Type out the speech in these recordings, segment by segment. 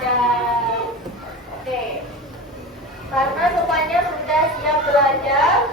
belajar. Oke, karena semuanya sudah siap belajar,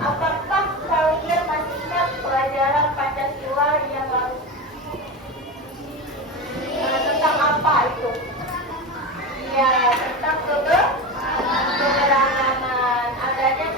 apakah kalian masih ingat pelajaran Pancasila yang lalu? Tentang apa itu? Ya, tentang keberagaman, adanya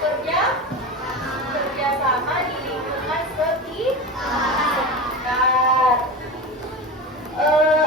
kerjasama di lingkungan sekitar.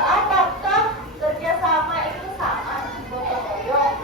Apakah kerjasama itu sama gotong royong?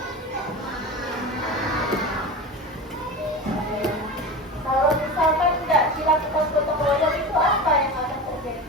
Kalau misalkan tidak dilakukan gotong royong, itu apa yang akan terjadi?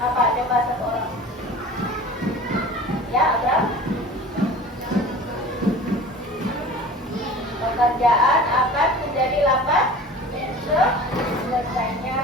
Apa? Coba satu orang. Ya, Abraham. Pekerjaan akan menjadi lambat selesainya.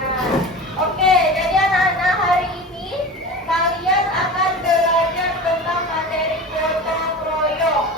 Oke, jadi anak-anak hari ini kalian akan belajar tentang materi gotong royong.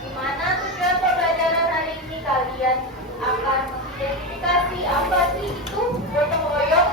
Dimana tujuan pembelajaran hari ini kalian akan mengidentifikasi apa sih itu gotong royong,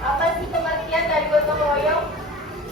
apa sih pengertian dari gotong royong.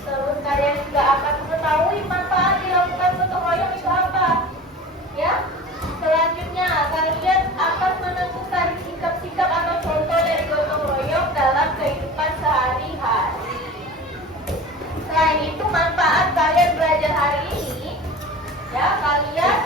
Terus kalian juga akan mengetahui manfaat dilakukan gotong royong itu apa. Ya, selanjutnya kalian akan menemukan sikap-sikap atau contoh dari gotong royong dalam kehidupan sehari-hari. Selain itu, manfaat kalian belajar hari ini, ya, kalian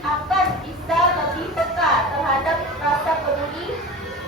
akan bisa lebih peka terhadap rasa peduli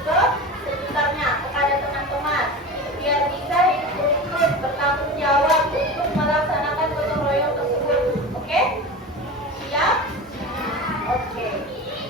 ke sekitarnya, kepada teman-teman, biar bisa hidup rukun, bertanggung jawab untuk melaksanakan gotong royong tersebut. Oke? Siap? Oke.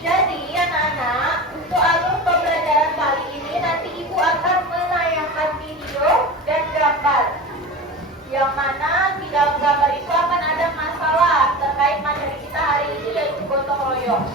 Jadi anak-anak, untuk alur pembelajaran kali ini nanti Ibu akan menayangkan video dan gambar. Yang mana di dalam gambar itu akan ada masalah terkait materi kita hari ini, yaitu gotong royong.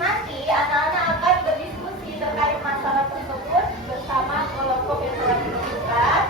Nanti anak-anak akan berdiskusi terkait masalah tersebut bersama kelompok yang telah ditentukan.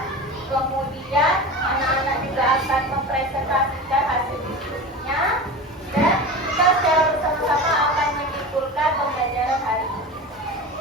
Kemudian anak-anak juga akan mempresentasikan hasil diskusinya, dan kita secara bersama-sama akan menyimpulkan pembelajaran hari ini.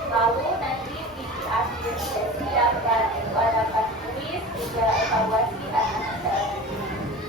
Lalu nanti di akhir sesi akan diadakan kuis juga evaluasi anak-anak secara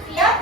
siap?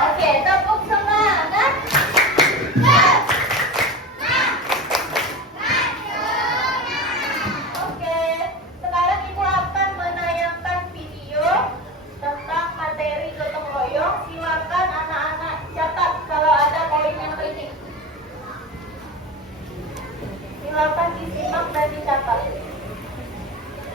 Oke, tepuk semangat. Oke, sekarang Ibu akan menayangkan video tentang materi gotong royong. Silakan anak-anak catat kalau ada poin yang penting. Silakan disimak dan dicatat.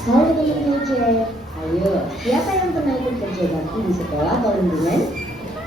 Halo teman-teman cek, ayo, siapa yang pernah ikut kerja bakti di sekolah atau lingkungan?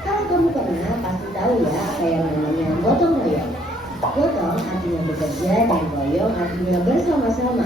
Kalau kamu pernah, pasti tahu ya apa yang namanya gotong royong. Gotong artinya bekerja dan royong artinya bersama-sama.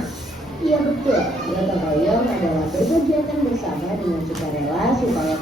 Iya betul, gotong royong adalah berkegiatan bersama dengan sukarela supaya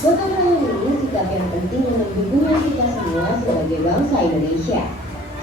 gotong royong ini sikap yang penting untuk hubungan kita semua sebagai bangsa Indonesia.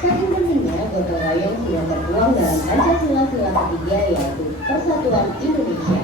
Saking pentingnya, gotong royong sudah tertuang dalam Pancasila sila ketiga, yaitu Persatuan Indonesia.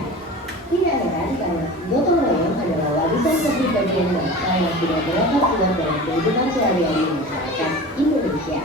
Tidak heran karena gotong royong adalah warisan kepribadian bangsa yang sudah melekat kuat dalam kehidupan sehari-hari masyarakat Indonesia.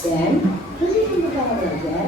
Dan khusus untuk para belajar,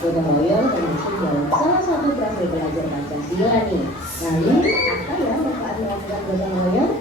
gotong royong termasuk dalam salah satu profil belajar Pancasila nih. Lalu, apa ya manfaat melakukan gotong royong?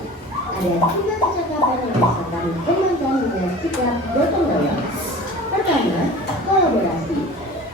Ada 3 kecakapan yang bisa kami kembangkan dengan sikap gotong royong. Pertama, kolaborasi.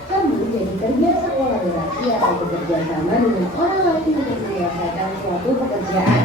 Kamu jadi terbiasa kolaborasi atau bekerja sama dengan orang lain untuk menyelesaikan suatu pekerjaan.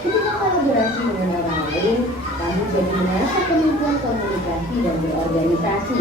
Ketika kolaborasi dengan orang lain, kamu jadi merasa kemampuan komunikasi dan berorganisasi.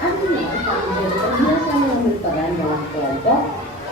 Artinya, kamu jadi terbiasa mengambil peran dalam kelompok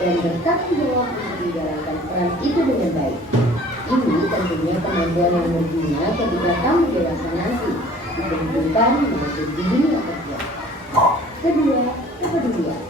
dan bertanggung jawab untuk menjalankan peran itu dengan baik. Ini tentunya kemampuan yang berguna ketika kamu dewasa nanti, diperlukan masuk di dunia kerja. Kedua, kepedulian.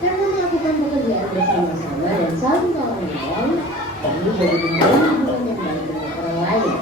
Karena melakukan pekerjaan bersama-sama dan saling tolong-menolong, kamu jadi membangun hubungan yang baik dengan orang lain.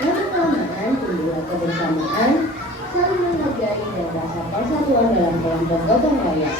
Lama-kelamaan timbullah kebersamaan, saling menghargai dan rasa persatuan dalam kelompok gotong royong.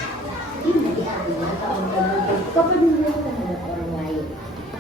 Ini artinya kamu memiliki kepedulian terhadap orang lain.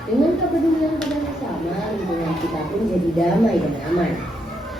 Dengan kepedulian pada sesama, lingkungan kita pun jadi damai dan aman.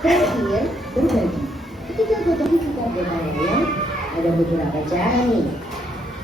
Terakhir, berbagi. Itu mengetahui sikap gotong royong, ada beberapa cara nih.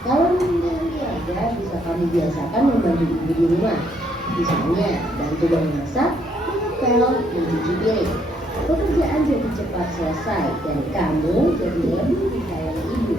Kalau meninggalkan keluarga, bisa kamu biasakan membantu ibu di rumah. Misalnya, bantu memasak, mengepel, mencuci piring. Pekerjaan jadi cepat selesai dan kamu jadi lebih disayangi ibu.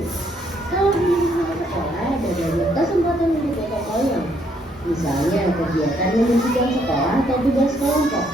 Kalau di lingkungan sekolah, ada banyak kesempatan untuk gotong royong. Misalnya kegiatan membersihkan sekolah atau tugas kelompok.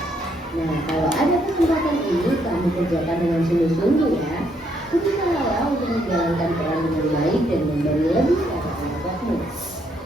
Nah, kalau ada kesempatan ini, kamu kerjakan dengan sungguh-sungguh ya. Berusahalah untuk menjalankan peran dengan baik dan memberi lebih pada anak-anakmu.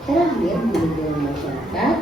Terakhir, di lingkungan masyarakat,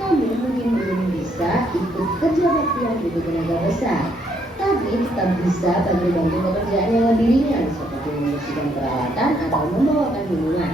kamu mungkin belum bisa ikut kerja bakti yang butuh tenaga besar, tapi tetap bisa bantu-bantu pekerjaan yang lebih ringan seperti membersihkan peralatan atau membawakan minuman.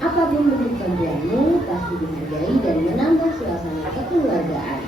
Apapun bentuk bantuanmu pasti dihargai dan menambah suasana kekeluargaan.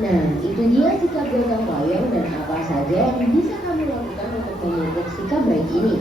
Nah, itu dia sikap gotong royong dan apa saja yang bisa kamu lakukan untuk memupuk sikap baik ini.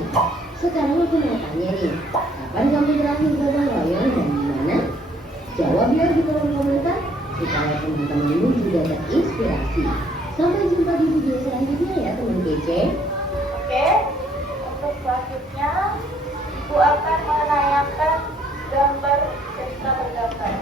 Sekarang aku mau tanya nih, kapan kamu terakhir gotong royong dan di mana? Jawab ya di kolom komentar supaya teman-temanmu juga terinspirasi. Sampai jumpa di video selanjutnya ya teman kece. Oke, untuk selanjutnya Ibu akan menayangkan gambar cerita bergambar.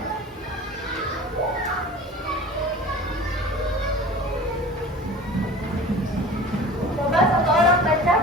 Coba satu orang baca.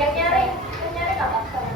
Yang nyari nggak maksud.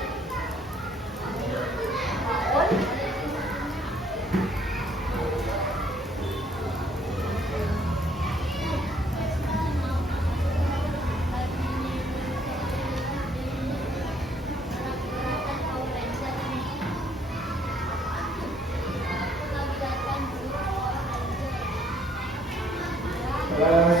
Kelas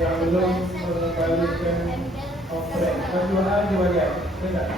yang belum mengembalikan komplek kedua coba lihat, tidak?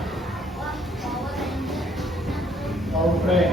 Komplek.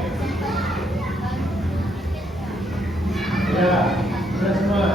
Ya, sudah semua.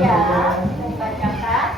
Ya, saya bacakan.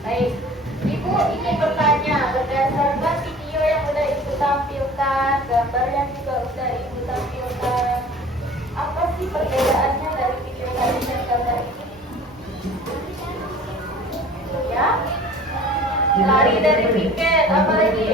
Baik, Ibu ingin bertanya berdasarkan video yang sudah Ibu tampilkan, gambar yang juga sudah Ibu tampilkan, apa sih perbedaannya dari video tadi dan gambar ini? Ya, lari dari piket, apa lagi?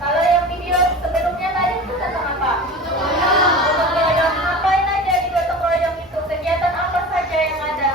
Kalau yang video sebelumnya tadi itu tentang apa? Gotong royong. Ngapain aja di gotong royong itu? Kegiatan apa saja yang ada?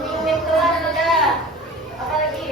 Mimpin kelas sudah. Apa lagi?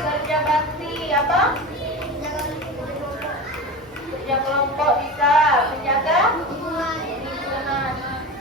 Kerja bakti apa? Kerja kelompok bisa. Menjaga lingkungan.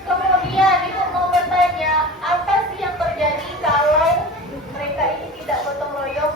Kemudian Ibu mau bertanya, apa sih yang terjadi kalau mereka ini tidak gotong royong?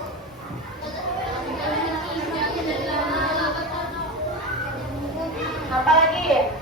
Apa lagi?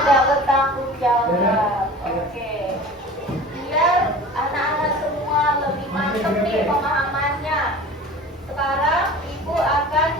Tidak bertanggung jawab. Oke. Biar anak-anak semua lebih mantap nih pemahamannya. Sekarang Ibu akan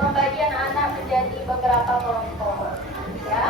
membagi anak-anak menjadi beberapa kelompok. Ya,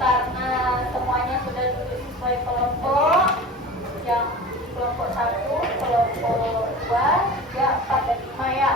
karena semuanya sudah duduk sesuai kelompok. Yang kelompok 1, kelompok 2, 3, 4, dan 5 ya.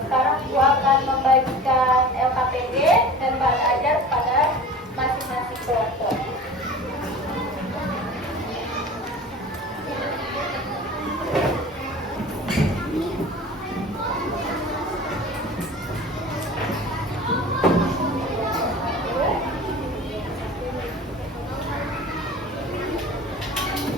Sekarang Ibu akan membagikan LKPD dan bahan ajar pada masing-masing kelompok.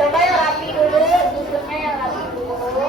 Coba yang rapi dulu, susunnya yang rapi dulu.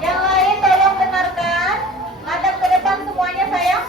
Yang lain tolong dengarkan. Ngadap ke depan semuanya sayang.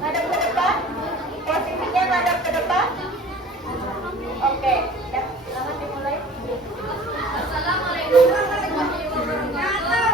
Ngadap ke depan. Posisinya ngadap ke depan. Oke, ya, silakan dimulai. Assalamualaikum warahmatullahi wabarakatuh.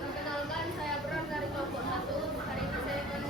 Perkenalkan, saya Bram dari kelompok 1. Hari ini saya akan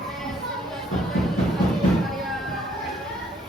presentasikan karya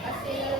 hasil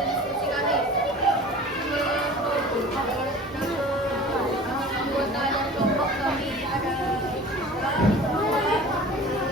diskusi kami. Anggota yang kelompok kami ada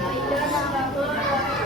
Aida, Rama,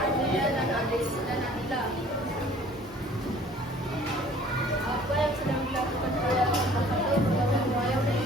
Adia, dan Adis dan Anila. Apa yang sedang dilakukan oleh kelompok 1 bergotong royong dan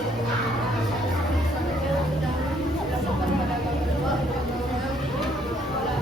selanjutnya sedang dilakukan pada kelompok 2 bergotong royong di sekolah.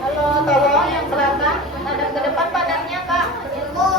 Halo, tolong yang belakang ngadap ke depan pandangannya Kak. Ilmu.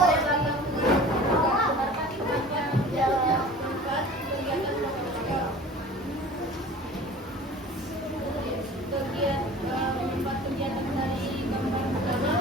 Kegiatan dari gambar pertama,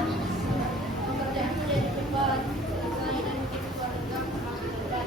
pekerjaan menjadi cepat, selesai dan dibuat dengan depan.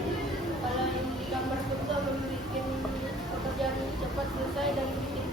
Kalau yang di gambar kedua membuat pekerjaan cepat selesai dan bikin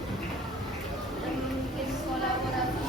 kolaborasi.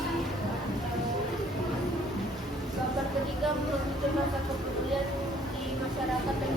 Gambar ketiga menunjukkan rasa kepedulian di masyarakat dan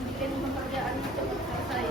bikin pekerjaan cepat selesai.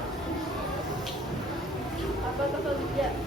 Apakah kerjaan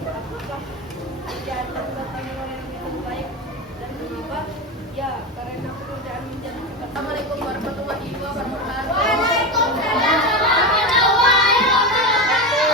dan gotong royong itu baik dan mengapa? Ya, karena pekerjaan menjadi cepat. Assalamualaikum warahmatullahi wabarakatuh.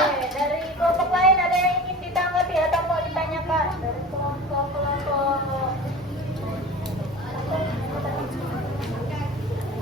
Oke, dari kelompok lain ada yang ingin ditanggapi atau mau ditanyakan? Dari kelompok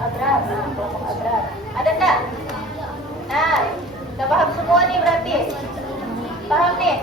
Abrar, kelompok Abrar. Ada enggak? Nah, udah paham semua nih berarti? Paham nih?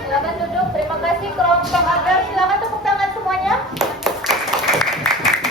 Silakan duduk. Terima kasih kelompok Abrar. Silakan tepuk tangan semuanya.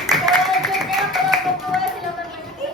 Selanjutnya kelompok 2 silakan duduk.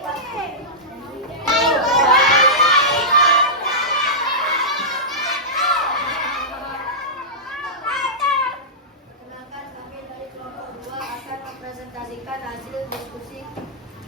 Perkenalkan, kami dari kelompok 2 akan mempresentasikan hasil diskusi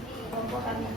di kelompok kami.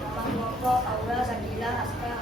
Nama kelompok Aura, Sakila, Aska.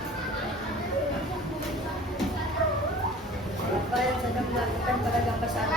Apa yang sedang dilakukan pada gambar satu?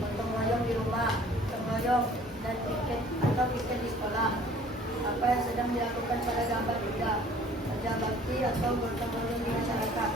Gotong royong di rumah, gotong royong dan pikir di sekolah. Apa yang sedang dilakukan pada gambar 3? Kerja bakti atau gotong royong di masyarakat.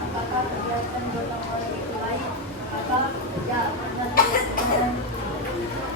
Apakah kegiatan gotong royong itu baik? Apakah? Ya, pernah dilakukan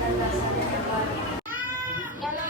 dan rasanya yang baik. Kalau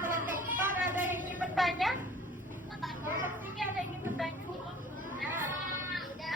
kelompok 4 ada yang ingin bertanya? Kelompok 3 ada yang ingin bertanya?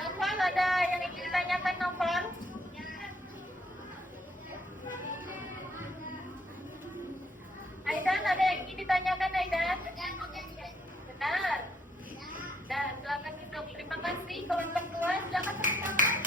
Novel ada yang ingin ditanyakan Novel? Aidan ada yang ingin ditanyakan Aidan? Benar. Dan silakan duduk. Terima kasih kelompok 2 silakan tepuk tangan.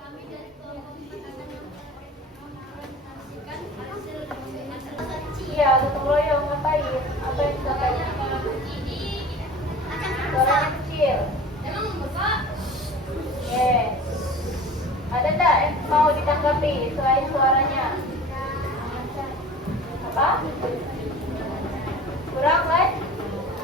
Kami dari kelompok 4 akan mempresentasikan hasil diskusi. Iya, gotong royong ngapain? Apa yang disampaikan? Suaranya kecil. Emang besar? Yes. Ada enggak yang mau ditanggapi selain suaranya? Apa? Kurang kan?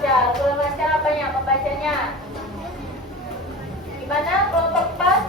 Ya, kurang lancar apanya? Membacanya. Gimana kelompok 4?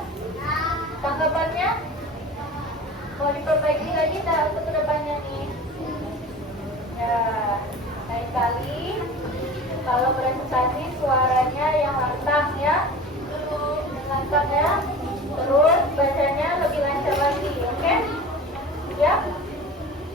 Tanggapannya? Mau diperbaiki lagi tak untuk kedepannya nih? Ya, lain kali kalau presentasi suaranya yang lantang ya. Lantang ya. Terus bacanya lebih lancar lagi, oke? Ya?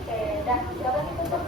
Oke, dah, silakan ditutup.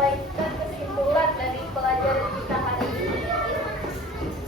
menyampaikan kesimpulan dari pelajaran kita hari ini.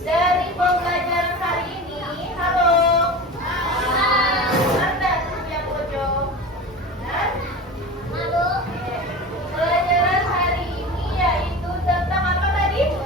Dari pembelajaran hari ini, halo. Anda yang pojok. Benar? Halo. Pelajaran hari ini yaitu tentang apa tadi?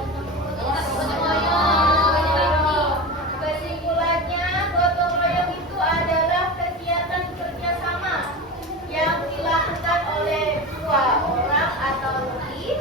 Gotong royong. Kesimpulannya, gotong royong itu adalah kegiatan kerjasama yang dilakukan oleh dua orang atau lebih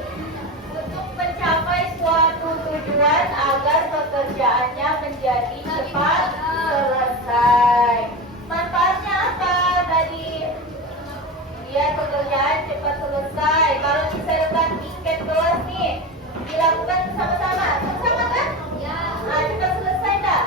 untuk mencapai suatu tujuan agar pekerjaannya menjadi cepat selesai. Manfaatnya apa tadi? Biar pekerjaan cepat selesai. Kalau misalkan tiket kelas nih dilakukan bersama-sama, sama kan? Ya. Nah, cepat selesai dah.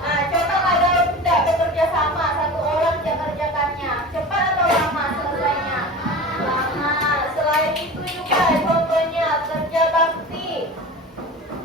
Nah, coba kalau tidak bekerja sama, satu orang yang mengerjakannya, cepat atau lama selesainya? Lama. Selain itu juga contohnya kerja bakti.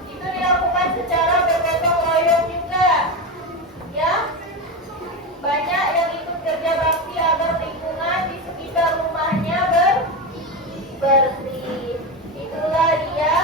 Itu dilakukan secara bergotong royong juga. Ya. Banyak yang ikut kerja bakti agar lingkungan di sekitar rumahnya bersih. Itulah dia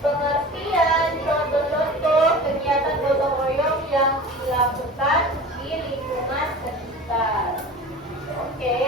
pengertian contoh-contoh kegiatan gotong royong yang dilakukan di lingkungan sekitar. Oke.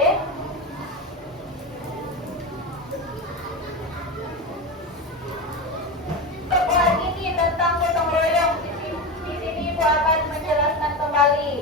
Untuk lagi nih tentang gotong royong, di sini Ibu akan menjelaskan kembali,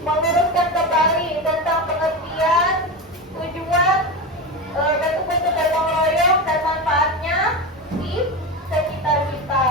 menguruskan kembali tentang pengertian, tujuan, bentuk-bentuk gotong royong dan manfaatnya di sekitar kita.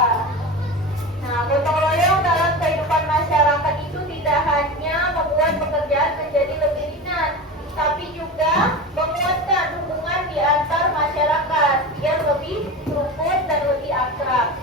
Nah, gotong royong dalam kehidupan masyarakat itu tidak hanya membuat pekerjaan menjadi lebih ringan, tapi juga menguatkan hubungan di antar masyarakat biar lebih rukun dan lebih akrab.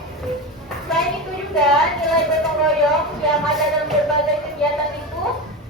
Selain itu juga nilai gotong royong yang ada dalam berbagai kegiatan itu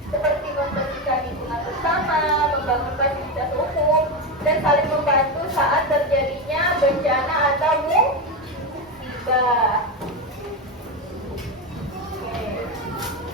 seperti membersihkan lingkungan bersama, membangun fasilitas umum, dan saling membantu saat terjadinya bencana atau musibah. Oke.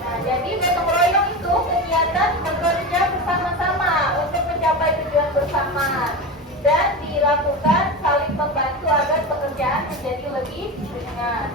Nah, jadi gotong royong itu kegiatan bekerja bersama-sama untuk mencapai tujuan bersama dan dilakukan saling membantu agar pekerjaan menjadi lebih ringan.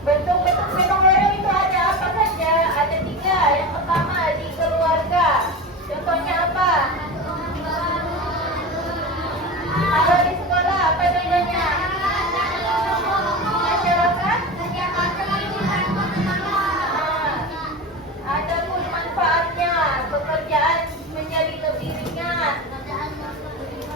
Bentuk-bentuk gotong royong itu ada apa saja? Ada 3. Yang pertama di keluarga. Contohnya apa?